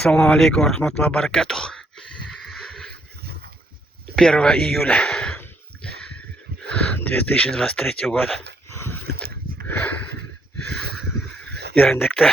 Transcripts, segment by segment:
Ассаламу алейкум рахматуллахи баракатух. 1 июля 2023 года. Ерендекте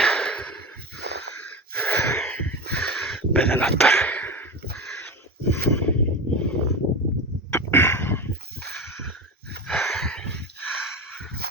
беден аттар.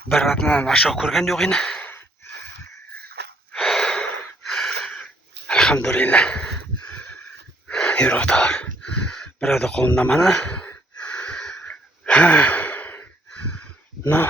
Бір атынан ашау көрген жоқ ені. Алхамдулилля. Еуропталар. Біреуді қолында мана. Но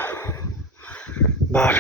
бар.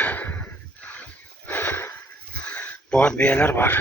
Бұғат биелер бар.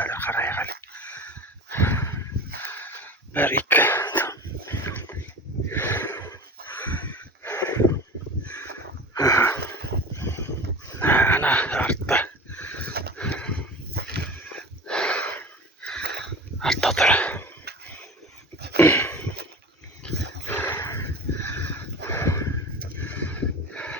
Әлі қарайық әлі. Бір екі. Ана артта. Артта тұр.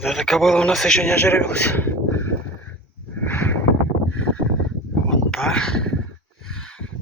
Эта кобыла у нас еще не ожиревилась. Вон та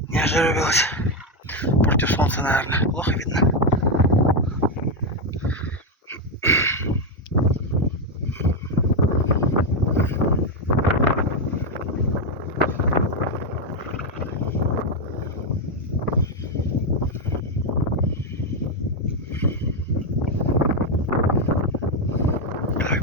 не ожиревилась. Против солнца, наверное, плохо видно.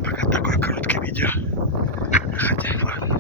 Пока такое короткое видео. Хотя, ладно,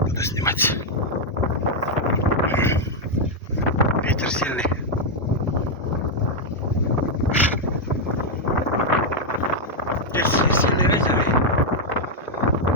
буду снимать. Ветер сильный. Здесь сильный ветер,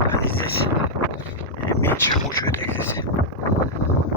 и они здесь меньше мучают их здесь.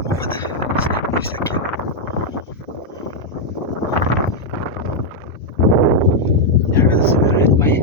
Оводы, снегни всякие. Ягоды собирают мои.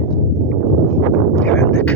Ерендек.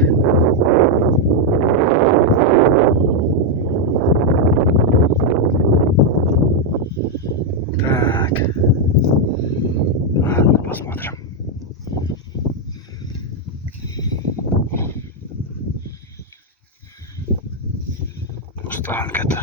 Так. Ладно, посмотрим. Мустанг-то.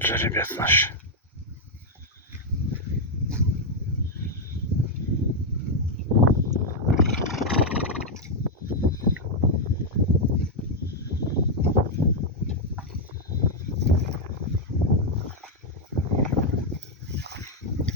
Жеребец наш.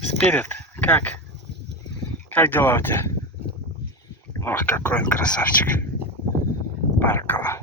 Спирит, как? Как дела у тебя? Ох, какой он красавчик. Баркала.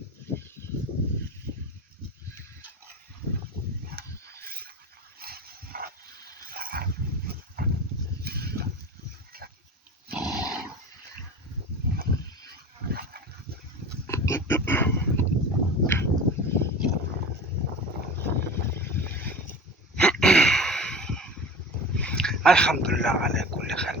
Альхамдулилля аля кулли халь.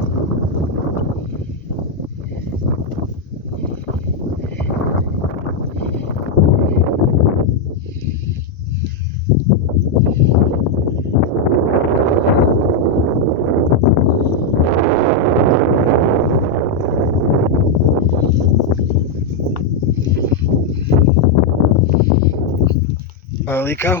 Лыкал.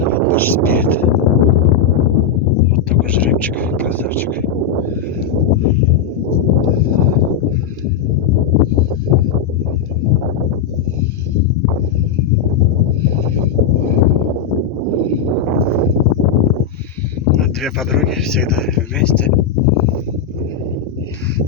А вот наш спирит. Вот такой жеребчик, красавчик. Две подруги всегда вместе.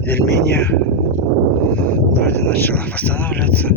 Эльминия вроде начала восстанавливаться.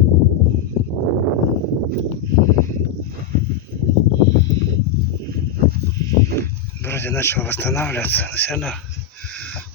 Вроде начала восстанавливаться, но все равно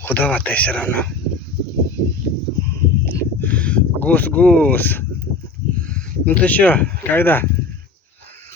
худоватая все равно. Гус-гус. Ну ты чё, когда?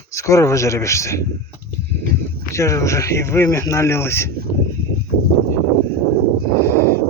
Скоро выжребешься. У тебя же уже и вымя налилось. И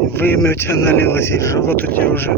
вымя у тебя налилось, и живот у тебя уже.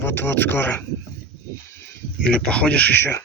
Вот-вот скоро. Или походишь еще.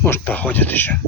Может, походит еще.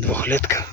Двухлетка.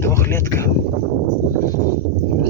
Двухлетка.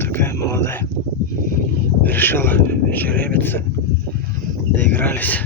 Такая молодая. Решила жеребиться. Доигрались.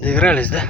Доигрались, да?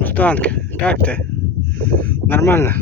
Мустанг, как ты? Нормально?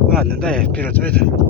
Ладно, дай я вперед выйду.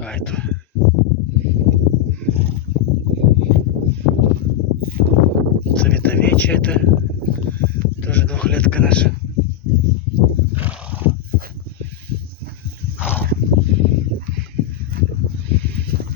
А это Цветовечья, это тоже двухлетка наша.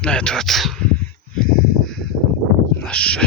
А это вот наша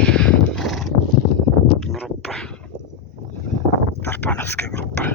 группа, Тарпановская группа.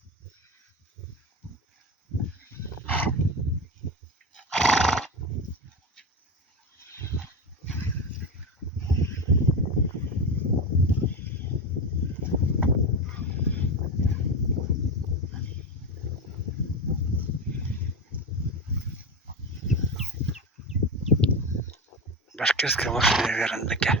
Башкирская лошадь в Ерендаке.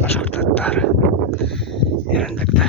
Башкортостан. Ерендакта.